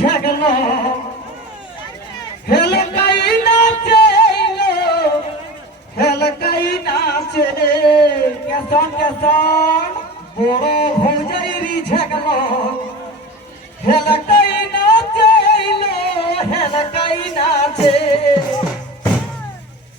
ঝগলো হেলকাই নাচে হেলকাই নাচে কেসন কেসন বড় ভৌজাইরি ঝগলো হেলকাই নাচে হেলকাই নাচে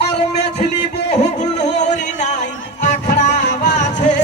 আর মেছলি বহুগুলোরি নাই আখড়া বাছে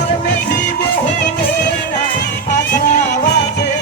আর মেছলি বহুগুলোরি নাই আখড়া বাছে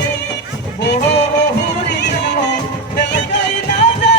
বড় বহুরি ঝগলো হেলকাই নাচে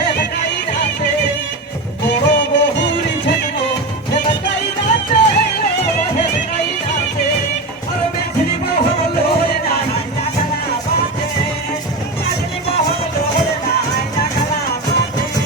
হেলকাই নাচে বড় বহুরি ঝগলো হেলকাই নাচে হেলকাই নাচে আর মেছলি বহুগুলোরি নাই আখড়া বাছে মেছলি বহুগুলোরি নাই আখড়া বাছে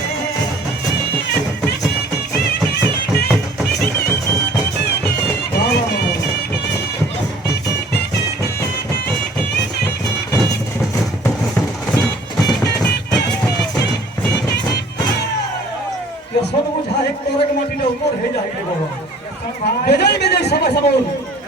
सब बुझा एक तोरक माटी ने ऊपर हे जाई रे बाबा बेजाई समय सब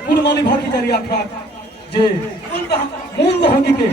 कुलमाली भागी जारी आखरा जे मूल भागी के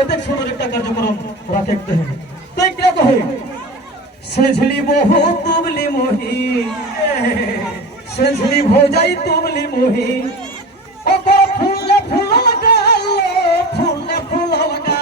एते सुंदर एक कार्यक्रम राखते हैं तो क्या तो है सेझली बहु तुबली मोही सेझली हो जाई तुबली मोही ओ को फूल फूल लगा फूल फूल लगा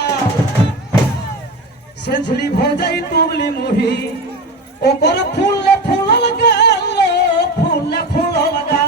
सेझली हो जाई तुबली मोही ओकर फूल फूल लगा फूल फूल लगा